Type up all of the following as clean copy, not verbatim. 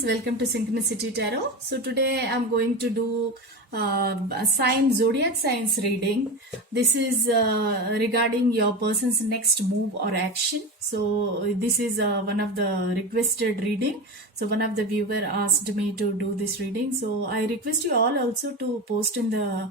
friends, welcome to Synchronicity Tarot. So today I'm going to do a zodiac signs reading. This is regarding your person's next move or action. So this is one of the requested reading. So one of the viewer asked me to do this reading. So I request you all also to post in the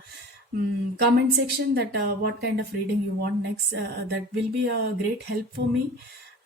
comment section that what kind of reading you want next. That will be a great help for me.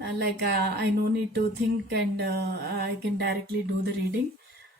I no need to think, and I can directly do the reading.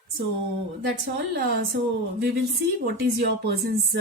So that's all. So we will see what is your person's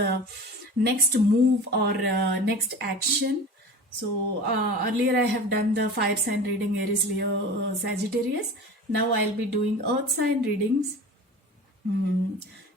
next move or next action. So earlier I have done the fire sign reading, Aries, Leo, Sagittarius. Now I'll be doing earth sign readings,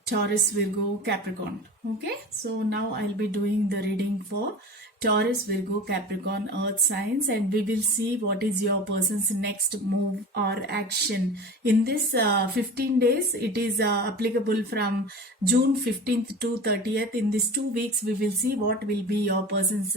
Taurus, Virgo, Capricorn. Okay, so now I'll be doing the reading for Taurus, Virgo, Capricorn, earth signs, and we will see what is your person's next move or action in this 15 days. It is applicable from June 15th to 30th. In these 2 weeks, we will see what will be your person's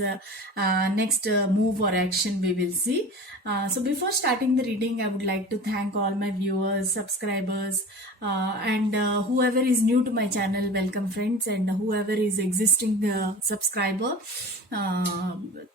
next move or action. We will see. So before starting the reading, I would like to thank all my viewers, subscribers, and whoever is new to my channel, welcome friends, and whoever is existing subscriber,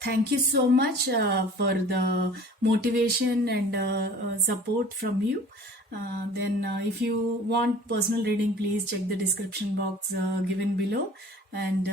thank you so much for the motivation and support from you. Then if you want personal reading, please check the description box given below. And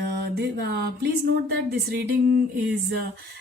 please note that this reading is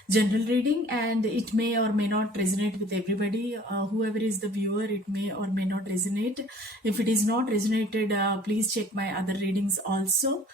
general reading, and it may or may not resonate with everybody. Whoever is the viewer, it may or may not resonate. If it is not resonated, please check my other readings also.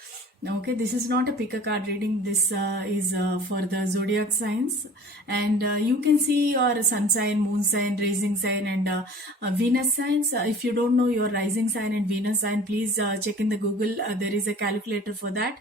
Okay, this is not a pick a card reading. This is for the zodiac signs, and you can see your sun sign, moon sign, rising sign, and Venus signs. If you don't know your rising sign and Venus sign, please check in the Google. There is a calculator for that.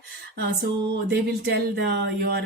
So they will tell your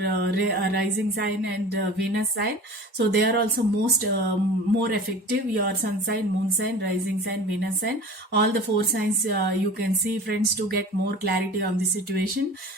rising sign and Venus sign. So they are also more effective. Your sun sign, moon sign, rising sign, Venus sign. All the 4 signs you can see, friends, to get more clarity on the situation.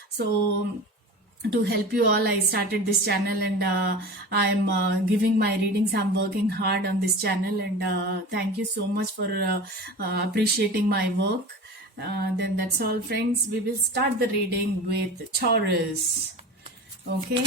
So to help you all, I started this channel, and I'm giving my readings. I'm working hard on this channel, and thank you so much for appreciating my work. Then that's all, friends. We will start the reading with Taurus. Okay,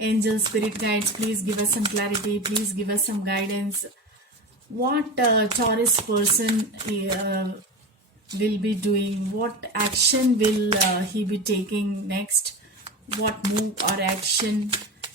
angels, spirit guides, please give us some clarity, please give us some guidance. What Taurus person will be doing, what action will he be taking next, what move or action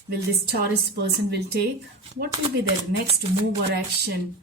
will this Taurus person will take, what will be their next move or action,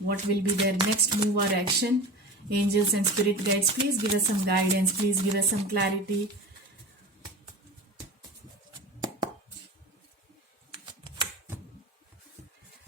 what will be their next move or action. Angels and spirit guides, please give us some guidance, please give us some clarity.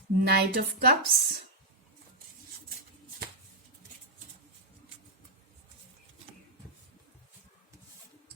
Knight of Cups,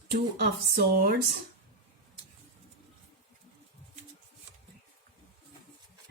Two of Swords,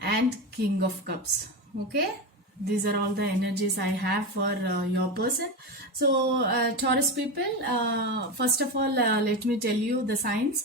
and King of Cups. Okay, these are all the energies I have for your person. So Taurus people, first of all, let me tell you the signs.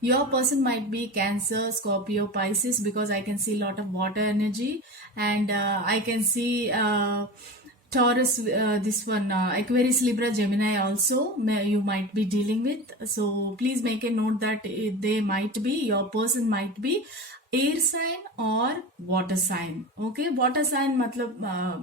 Your person might be Cancer, Scorpio, Pisces, because I can see a lot of water energy, and I can see Taurus, this one, Aquarius, Libra, Gemini also you might be dealing with. So please make a note that they might be, your person might be air sign or water sign. Okay, water sign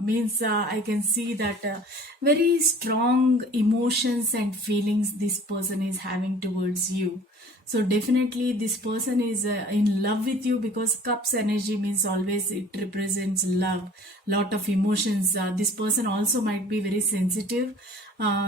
means I can see that very strong emotions and feelings this person is having towards you. So definitely this person is in love with you, because cups energy means always it represents love, lot of emotions. This person also might be very sensitive.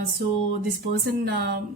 So this person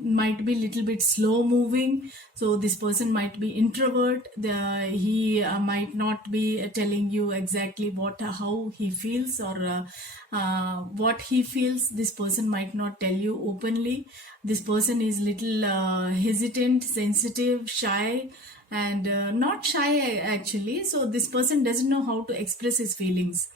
might be little bit slow moving. So this person might be introvert. He might not be telling you exactly how he feels, or what he feels. This person might not tell you openly. This person is little hesitant, sensitive, shy, and not shy actually. So this person doesn't know how to express his feelings.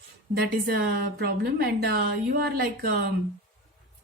That is a problem, and you are like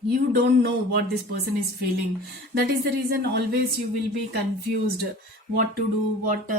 you don't know what this person is feeling. That is the reason always you will be confused what to do, what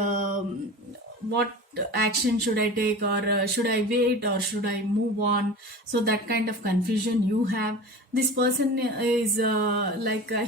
action should I take, or should I wait, or should I move on? So that kind of confusion you have. This person is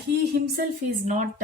he himself is not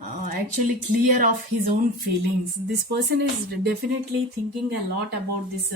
actually clear of his own feelings. This person is definitely thinking a lot about this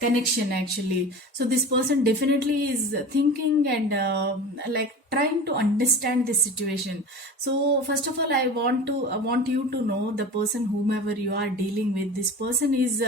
connection actually. So this person definitely is thinking and trying to understand this situation. So first of all, I want you to know, the person whomever you are dealing with, this person is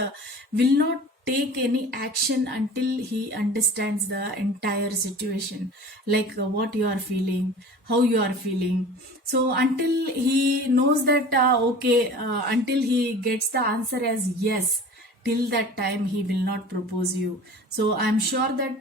will not take any action until he understands the entire situation, like what you are feeling, how you are feeling. So until he knows that until he gets the answer as yes, till that time he will not propose you. So I'm sure that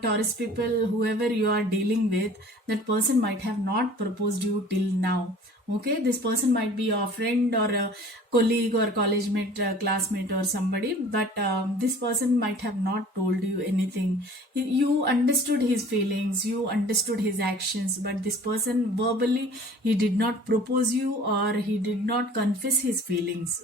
Taurus people, whoever you are dealing with, that person might have not proposed you till now. Okay, this person might be your friend or a colleague or college mate, classmate or somebody, but this person might have not told you anything. You understood his feelings, you understood his actions, but this person verbally, he did not propose you, or he did not confess his feelings.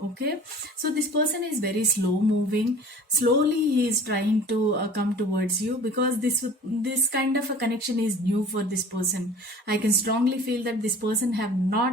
Okay, so this person is very slow moving. Slowly he is trying to come towards you, because this kind of a connection is new for this person. I can strongly feel that this person have not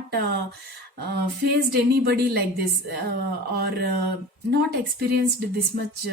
faced anybody like this, or not experienced this much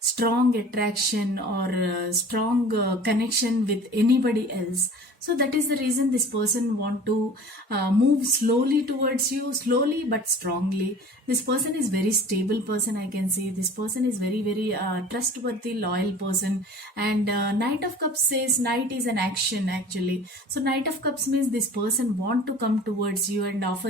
strong attraction or strong connection with anybody else. So that is the reason this person want to move slowly towards you, slowly but strongly. This person is very stable person, I can see. This person is very very trustworthy, loyal person. And Knight of Cups says knight is an action actually. So Knight of Cups means this person want to come towards you and offer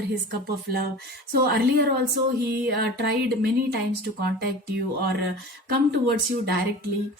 his cup of love. So earlier also he tried many times to contact you, or come towards you directly,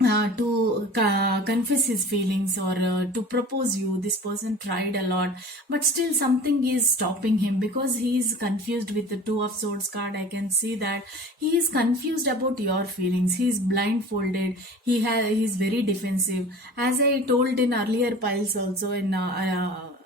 to confess his feelings, or to propose you. This person tried a lot, but still something is stopping him, because he is confused with the Two of Swords card. I can see that he is confused about your feelings. He is blindfolded. He is very defensive, as I told in earlier piles also, in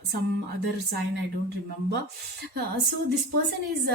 some other sign, I don't remember. So this person is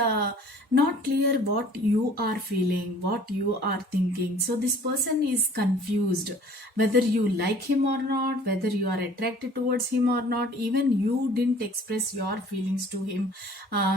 not clear what you are feeling, what you are thinking. So this person is confused whether you like him or not, whether you are attracted towards him or not. Even you didn't express your feelings to him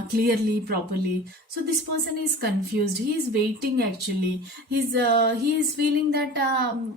clearly, properly. So this person is confused. He is waiting actually. He is feeling that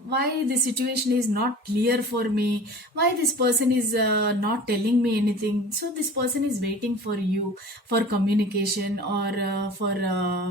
why the situation is not clear for me, why this person is not telling me anything. So this person is waiting for you, for communication, or for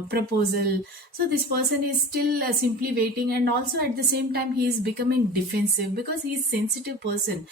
proposal. So this person is still simply waiting, and also at the same time he is becoming defensive, because he is sensitive person.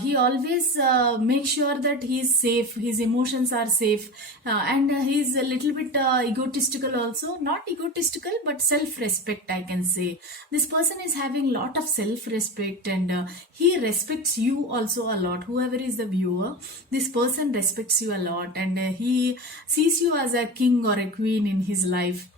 He always makes sure that he is safe, his emotions are safe, and he is a little bit egotistical also. Not egotistical, but self-respect, I can say. This person is having lot of self-respect, and he respects you also a lot. Whoever is the viewer, this person respects you a lot, and he sees you as a king or a queen in his life.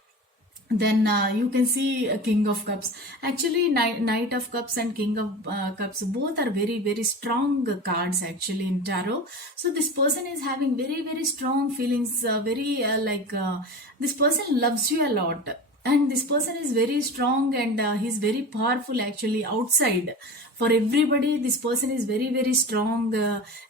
Then you can see a King of Cups. Actually, Knight of Cups and King of Cups, both are very very strong cards actually in tarot. So this person is having very very strong feelings, this person loves you a lot, and this person is very strong, and he's very powerful actually outside. For everybody, this person is very very strong,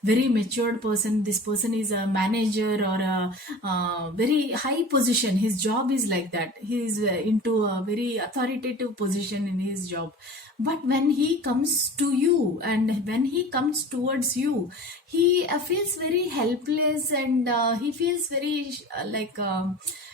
very matured person. This person is a manager, or a very high position. His job is like that. He is into a very authoritative position in his job. But when he comes to you, and when he comes towards you, he feels very helpless, and he feels very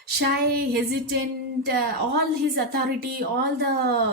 shy, hesitant. All his authority, all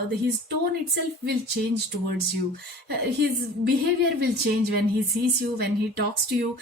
his tone itself will change towards you. His behavior will change when he sees you, when he talks to you,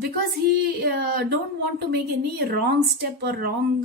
because he don't want to make any wrong step or wrong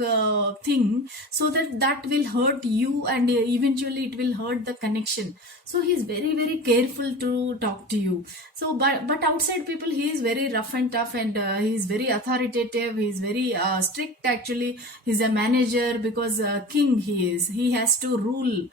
thing, so that will hurt you, and eventually it will hurt the connection. So he is very very careful to talk to you. So but outside people, he is very rough and tough, and he is very authoritative. He is very strict actually. He's a manager, because king he is. He has to rule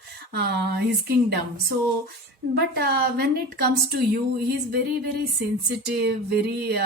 his kingdom. So but when it comes to you, he's very very sensitive, very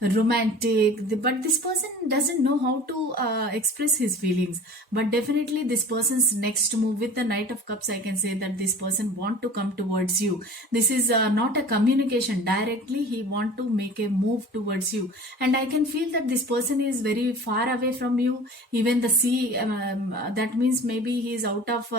romantic. But this person doesn't know how to express his feelings. But definitely this person's next move with the Knight of Cups, I can say that this person want to come towards you. This is not a communication directly, he want to make a move towards you. And I can feel that this person is very far away from you. Even the sea, that means maybe he is out of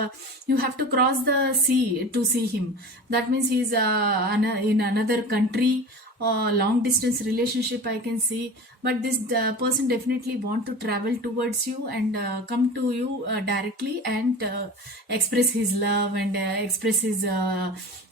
you have to cross the sea to see him. That means he is in another country, long distance relationship, I can see. But this person definitely want to travel towards you and come to you directly and express his love and express his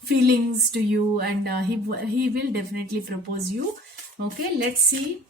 feelings to you. And he will definitely propose you. Okay, let's see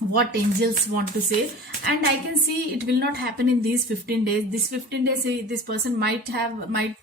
what angels want to say. And I can see it will not happen in these 15 days. This 15 days, this person might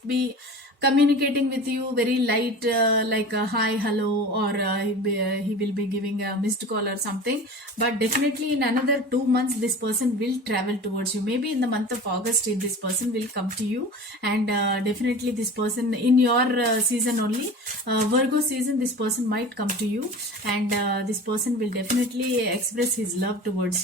be communicating with you very light, like a hi hello, or he will be giving a missed call or something. But definitely in another 2 months this person will travel towards you. Maybe in the month of August this person will come to you. And definitely this person in your season only, Virgo season, this person might come to you. And this person will definitely express his love towards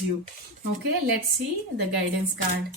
you. Okay, let's see the guidance card.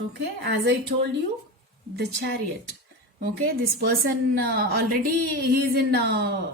Okay, as I told you, the Chariot. Okay, this person already he is in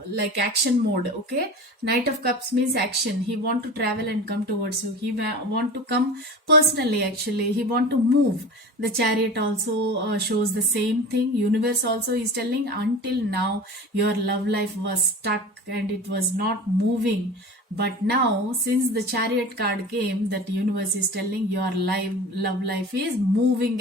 like action mode. Okay, Knight of Cups means action. He want to travel and come towards you. He want to come personally. Actually, he want to move. The Chariot also shows the same thing. Universe also is telling, until now your love life was stuck and it was not moving. But now, since the Chariot card came, that universe is telling your love life is moving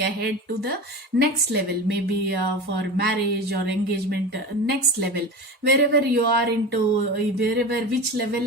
ahead to the next level. Maybe for marriage or engagement, next level. Wherever you are into, wherever which level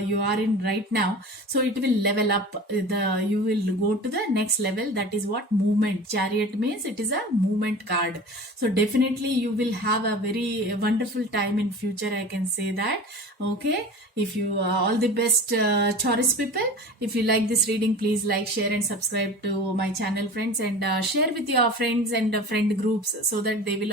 you are in right now, so it will level up. You will go to the next level. That is what movement. Chariot means it is a movement card. So definitely you will have a very wonderful time in future. I can say that. Okay, if you all the best, Taurus people. If you like this reading, please like, share and subscribe to my channel, friends, and share with your friends and friend groups so that they will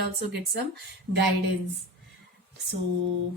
also get some guidance. So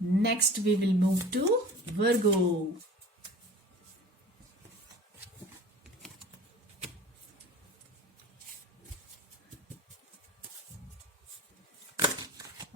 next we will move to Virgo.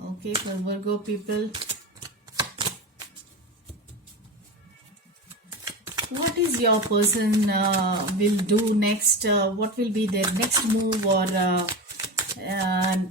Okay, for Virgo people, what is your person will do next? What will be their next move or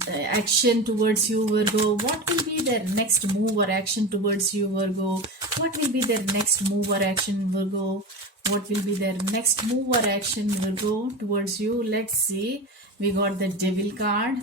action towards you, Virgo? What will be their next move or action towards you, Virgo? What will be their next move or action, Virgo? What will be their next move or action, Virgo, towards you? Let's see. We got the Devil card.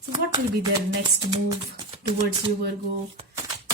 So what will be their next move towards you, Virgo?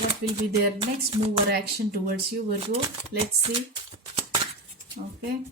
What will be their next move or action towards you, Virgo? Let's see. Okay.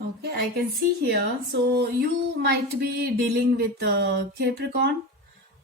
Okay, I can see here. So you might be dealing with Capricorn,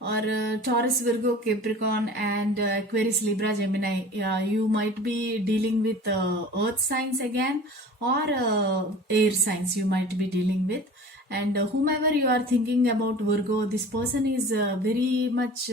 or Taurus, Virgo, Capricorn, and Aquarius, Libra, Gemini. You might be dealing with earth signs again, or air signs you might be dealing with. And whomever you are thinking about, Virgo, this person is very much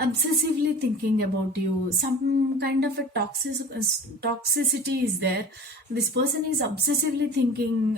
obsessively thinking about you. Some kind of a toxicity is there. This person is obsessively thinking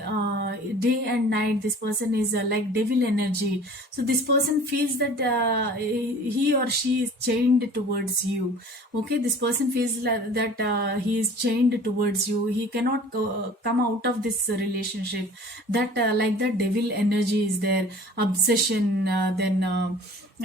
day and night. This person is like devil energy. So this person feels that he or she is chained towards you. Okay, this person feels like that he is chained towards you. He cannot come out of this relationship. That like the devil energy is there. Obsession, then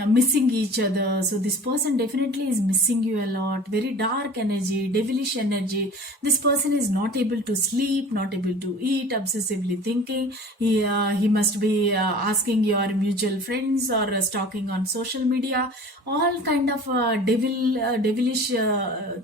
missing each other. So So this person definitely is missing you a lot. Very dark energy, devilish energy. This person is not able to sleep, not able to eat, obsessively thinking. He must be asking your mutual friends or stalking on social media. All kind of devilish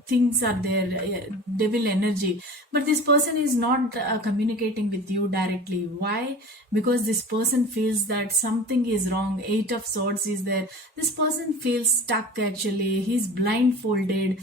things are there, devil energy. But this person is not communicating with you directly. Why? Because this person feels that something is wrong. Eight of Swords is there. This person feels stuck actually. He's blindfolded.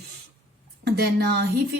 Then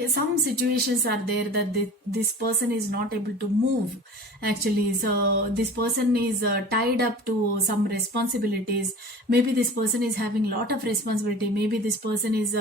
some situations are there that this person is not able to move actually. So this person is tied up to some responsibilities. Maybe this person is having lot of responsibility. Maybe this person is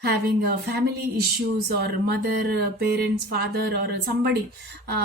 having family issues, or mother, parents, father, or somebody.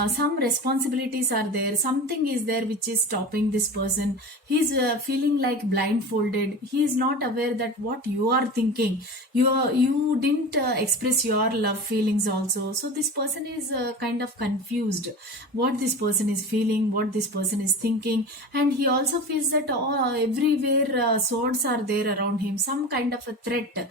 Some responsibilities are there. Something is there which is stopping this person. He's feeling like blindfolded. He is not aware that what you are thinking. You didn't express your love feelings also. So this person is kind of confused what this person is feeling, what this person is thinking. And he also feels that everywhere swords are there around him. Some kind of a threat,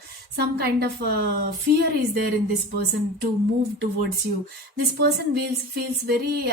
some kind of fear is there in this person to move towards you. This person feels very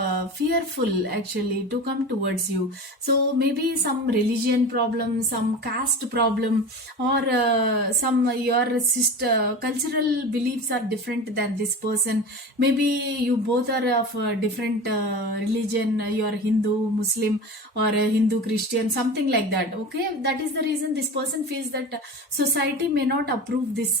fearful actually to come towards you. So maybe some religion problem, some caste problem, or some your sister cultural beliefs are different than this person. Maybe you both are of a different religion. You are Hindu, Muslim, or Hindu, Christian, something like that. Okay, that is the reason this person feels that society may not approve this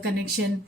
connection.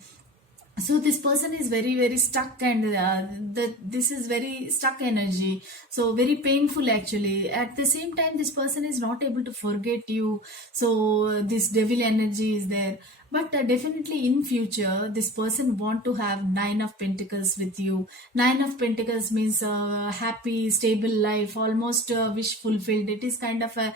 So this person is very stuck, and this is very stuck energy, so very painful actually. At the same time, this person is not able to forget you. So this devil energy is there. But definitely in future, this person want to have Nine of Pentacles with you. Nine of Pentacles means happy, stable life, almost wish fulfilled. It is kind of a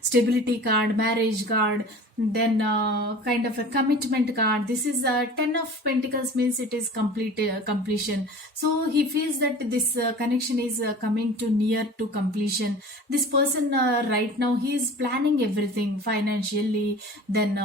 stability card, marriage card, then kind of a commitment card. This is 10 of Pentacles means it is completion. So he feels that this connection is coming to near to completion. This person right now, he is planning everything financially, then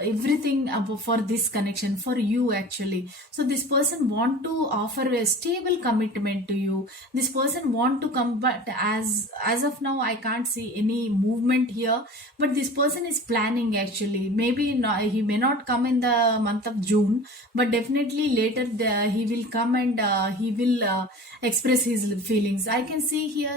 everything for this connection for you actually. So this person want to offer a stable commitment to you. This person want to come, but as of now I can't see any movement here. But this person is planning actually. Maybe he may not come in the month of June, but definitely later he will come, and he will express his feelings. I can see here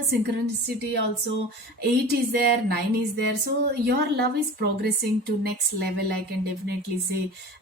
synchronicity also. 8 is there, 9 is there. So your love is progressing to next level, I can definitely say.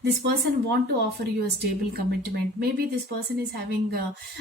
This person want to offer you a stable commitment. Maybe this person is having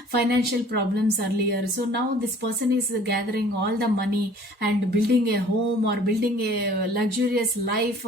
financial problems earlier. So now this person is gathering all the money and building a home or building a luxurious life.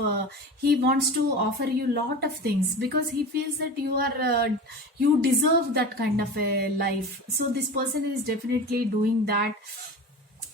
He wants to offer you lot of things because he feels that you deserve that kind of a life. So this person is definitely doing that.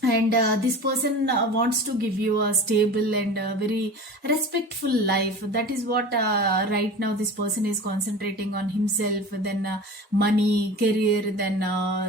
And this person wants to give you a stable and very respectful life. That is what right now this person is concentrating on himself, then money, career, then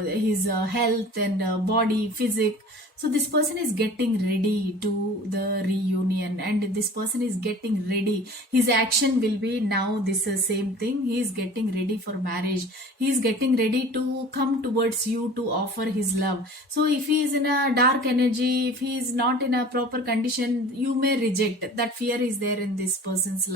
his health and body, physique. So this person is getting ready to the reunion, and this person is getting ready. His action will be now this same thing. He is getting ready for marriage. He is getting ready to come towards you to offer his love. So if he is in a dark energy, if he is not in a proper condition, you may reject. That fear is there in this person's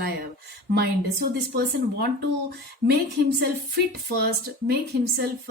mind. So this person want to make himself fit first, make himself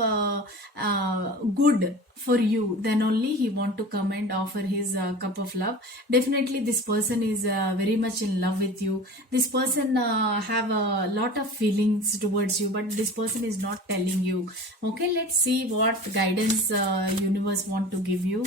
good for you, then only he want to come and offer his cup of love. Definitely this person is very much in love with you. This person have a lot of feelings towards you, but this person is not telling you. Okay, let's see what guidance universe want to give you.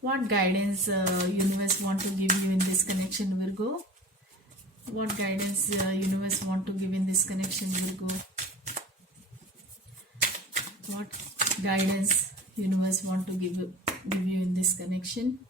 What guidance universe want to give you in this connection, Virgo? What guidance universe want to give in this connection, Virgo? What guidance universe want to give you in this connection?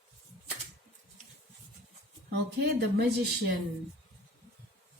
Okay, the Magician.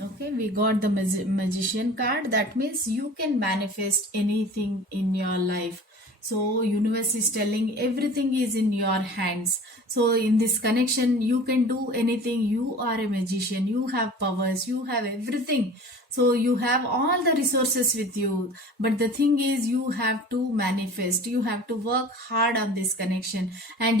Okay, we got the Magician card. That means you can manifest anything in your life. So universe is telling everything is in your hands. So in this connection you can do anything. You are a magician, you have powers, you have everything. So you have all the resources with you, but the thing is you have to manifest, you have to work hard on this connection, and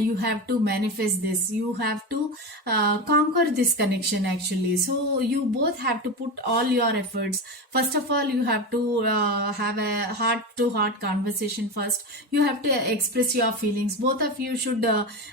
you have to manifest this. You have to conquer this connection actually. So you both have to put all your efforts. First of all, you have to have a heart to heart conversation first. You have to express your feelings. Both of you should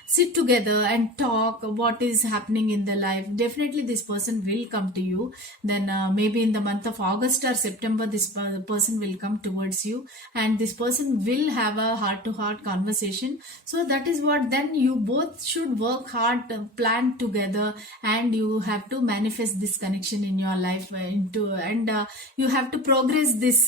sit together and talk what is happening in the life. Definitely this person will come to you. Then maybe in the month of August or September, this person will come towards you, and this person will have a heart to heart conversation. So that is what, then you both should work hard, plan together, and you have to manifest this connection in your life into, and you have to progress this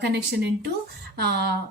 connection into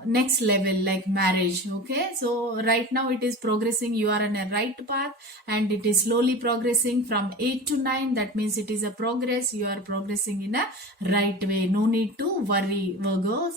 next level, like marriage. Okay, so right now it is progressing, you are on a right path, and it is slowly progressing from 8 to 9. That means it is a progress, you are progressing in a right way. No need to worry, Virgos.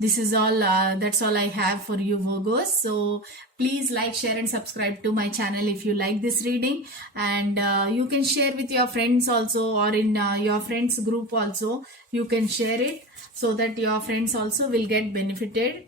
This is all, that's all I have for you, Virgos. So please like, share and subscribe to my channel if you like this reading, and you can share with your friends also, or in your friends group also you can share it, so that your friends also will get benefited.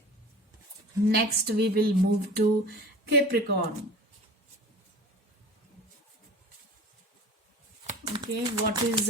Next we will move to Capricorn. Okay, what is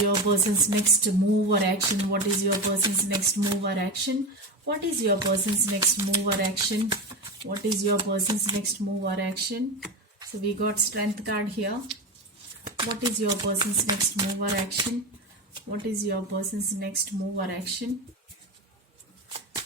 your person's next move or action? What is your person's next move or action? What is your person's next move or action? What is your person's next move or action? So we got Strength card here. What is your person's next move or action? What is your person's next move or action?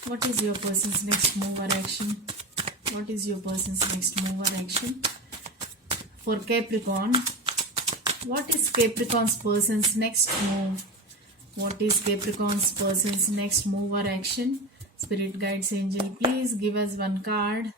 What is your person's next move or action? What is your person's next move or action? For Capricorn, what is Capricorn's person's next move? What is Capricorn's person's next move or action? Spirit guides, angel, please give us one card.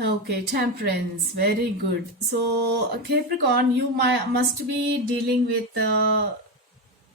Okay, Temperance, very good. So Capricorn, you must be dealing with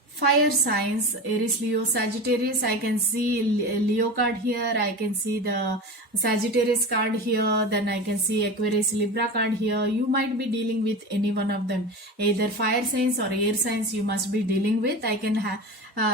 fire signs, Aries, Leo, Sagittarius. I can see Leo card here, I can see the Sagittarius card here, then I can see Aquarius, Libra card here. You might be dealing with any one of them, either fire signs or air signs you must be dealing with. I can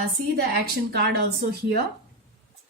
see the action card also here.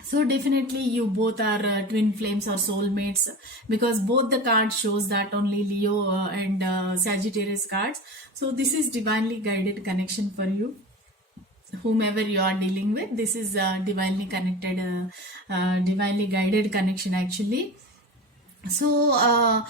So definitely you both are twin flames or soulmates, because both the cards shows that only Leo and Sagittarius cards. So this is divinely guided connection for you. Whomever you are dealing with, this is divinely connected, divinely guided connection actually. So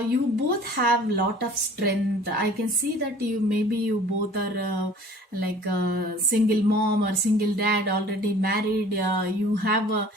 you both have lot of strength. I can see that you both are like a single mom or single dad, already married. You have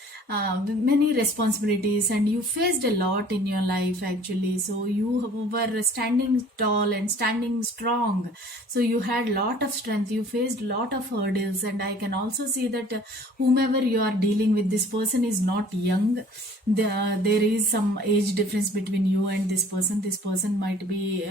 many responsibilities, and you faced a lot in your life actually. So you were standing tall and standing strong. So you had lot of strength, you faced lot of hurdles, and I can also see that whomever you are dealing with, this person is not young. There is some age difference between you and this person. This person might be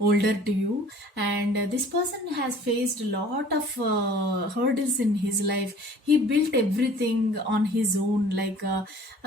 older to you, and this person has faced a lot of hurdles in his life. He built everything on his own, like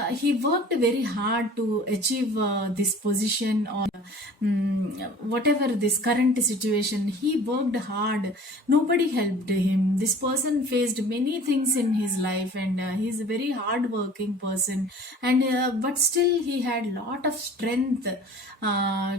he worked very hard to achieve this position, or whatever this current situation. He worked hard, nobody helped him. This person faced many things in his life, and he's a very hard working person, and but still he had lot of strength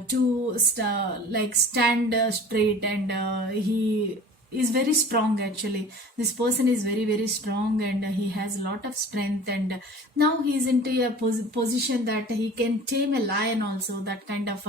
to stand straight, and he is very strong actually. This person is very very strong, and he has a lot of strength, and now he is into a position that he can tame a lion also. That kind of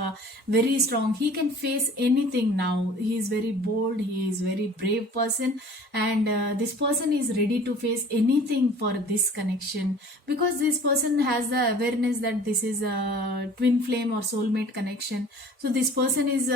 very strong, he can face anything now. He is very bold, he is very brave person, and this person is ready to face anything for this connection, because this person has the awareness that this is a twin flame or soulmate connection. So this person is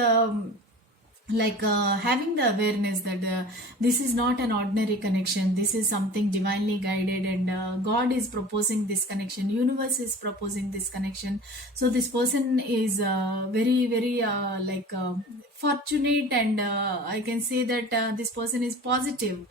having the awareness that this is not an ordinary connection, this is something divinely guided, and God is proposing this connection, universe is proposing this connection. So this person is very very fortunate, and I can say that this person is positive,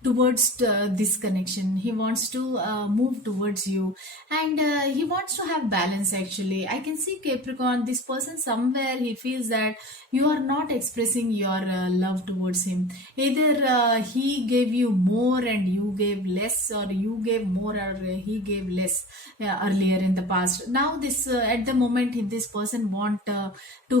towards this connection. He wants to move towards you, and he wants to have balance. Actually, I can see Capricorn, this person somewhere he feels that you are not expressing your love towards him. Either he gave you more and you gave less, or you gave more or he gave less earlier in the past. Now this at the moment this person want to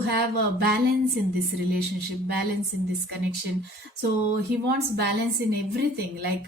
have a balance in this relationship, balance in this connection. So he wants balance in everything, like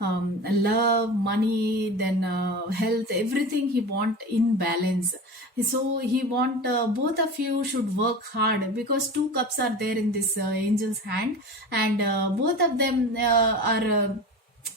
love, money, then health, everything he want in balance. So he want both of you should work hard, because two cups are there in this angel's hand, and both of them are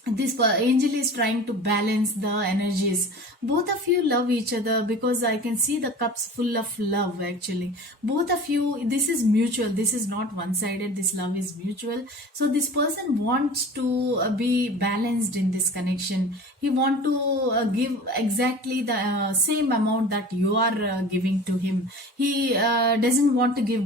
this angel is trying to balance the energies. Both of you love each other, because I can see the cups full of love. Actually, both of you, this is mutual, this is not one-sided, this love is mutual. So this person wants to be balanced in this connection. He want to give exactly the same amount that you are giving to him. He doesn't want to give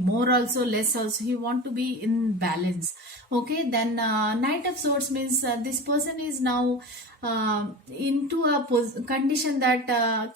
more also, less also. He want to be in balance. Okay, then Knight of Swords means this person is now into a condition that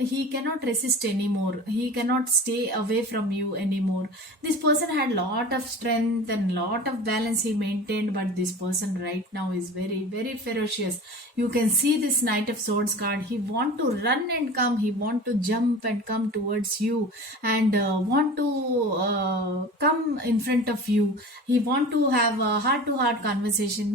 he cannot resist anymore. He cannot stay away from you anymore. This person had lot of strength and lot of balance he maintained, but this person right now is very, very ferocious. You can see this Knight of Swords card. He want to run and come. He want to jump and come towards you, and want to come in front of you. He want to have a heart-to-heart conversation.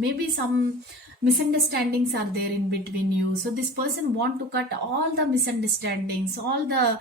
Maybe some misunderstandings are there in between you. So this person want to cut all the misunderstandings, all the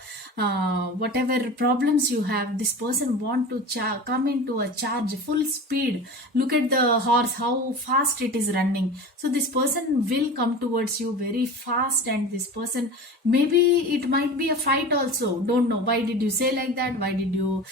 whatever problems you have. This person want to come into a charge, full speed. Look at the horse, how fast it is running. So this person will come towards you very fast, and this person, maybe it might be a fight also. Don't know why did you say like that, why did you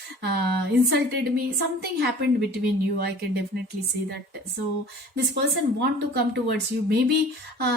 insulted me. Something happened between you, I can definitely see that. So this person want to come towards you. Maybe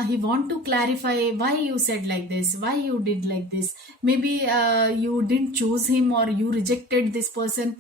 he want to clarify why you said like this, why you did like this. Maybe you didn't choose him, or you rejected this person.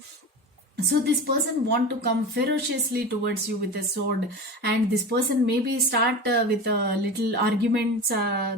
So this person want to come ferociously towards you with a sword, and this person maybe start with a little arguments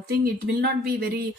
thing. It will not be very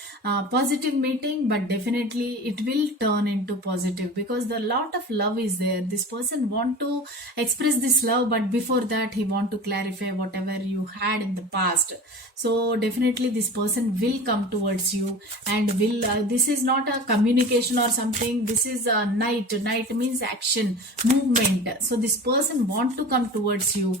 positive meeting, but definitely it will turn into positive, because the lot of love is there. This person want to express this love, but before that he want to clarify whatever you had in the past. So definitely this person will come towards you, and will this is not a communication or something. This is a knight means action, movement. So this person want to come towards you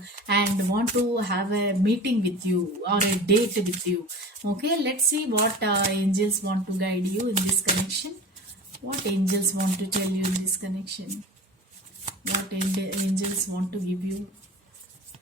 and want to have a meeting with you or a date with you. Okay, let's see what angels want to guide you in this connection. What angels want to tell you in this connection? What angels want to give you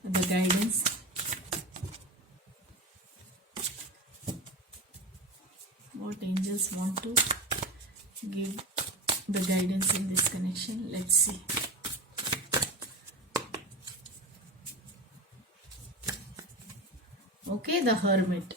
the guidance? What angels want to give the guidance in this connection? Let's see. Okay, the Hermit.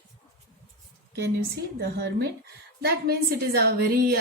Can you see the Hermit? That means it is a very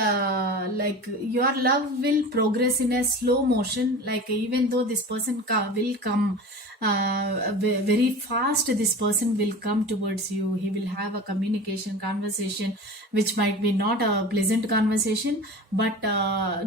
like your love will progress in a slow motion. Like even though this person will come very fast, this person will come towards you. He will have a conversation, which might be not a pleasant conversation, but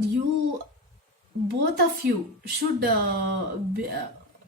you, both of you should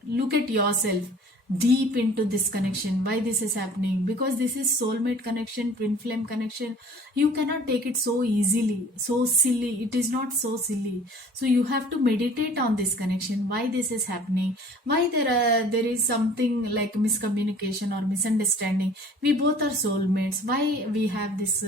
look at yourself deep into this connection. Why this is happening? Because this is soulmate connection, twin flame connection. You cannot take it so easily, so silly. It is not so silly. So you have to meditate on this connection. Why this is happening? Why there is something like miscommunication or misunderstanding? We both are soulmates. Why we have this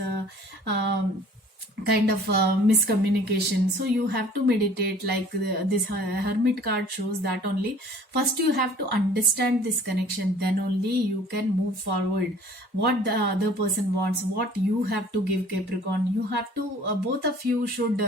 kind of miscommunication? So you have to meditate, like this Hermit card shows that only. First you have to understand this connection, then only you can move forward. What the other person wants, what you have to give, Capricorn. You have to both of you should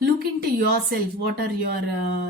look into yourself. What are your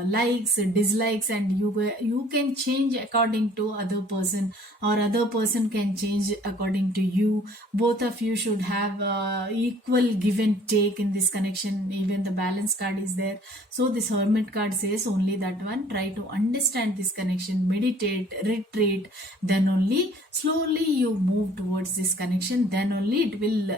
likes, dislikes, and you can change according to other person, or other person can change according to you. Both of you should have equal give and take mistake in this connection. Even the balance card is there. So this hermit card says only that one, try to understand this connection, meditate, retreat, then only slowly you move towards this connection, then only it will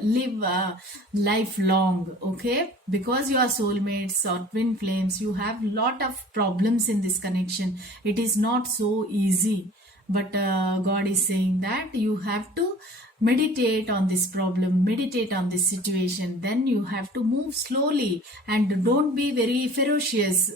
live lifelong. Okay, because you are soulmates or twin flames, you have lot of problems in this connection. It is not so easy, but God is saying that you have to meditate on this problem, meditate on this situation, then you have to move slowly and don't be very ferocious.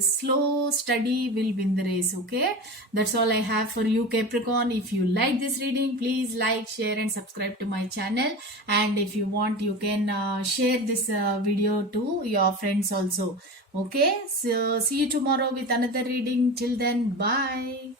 Slow study will win the race. Okay, that's all I have for you, Capricorn. If you like this reading, please like, share and subscribe to my channel, and if you want, you can share this video to your friends also. Okay, so see you tomorrow with another reading. Till then, bye.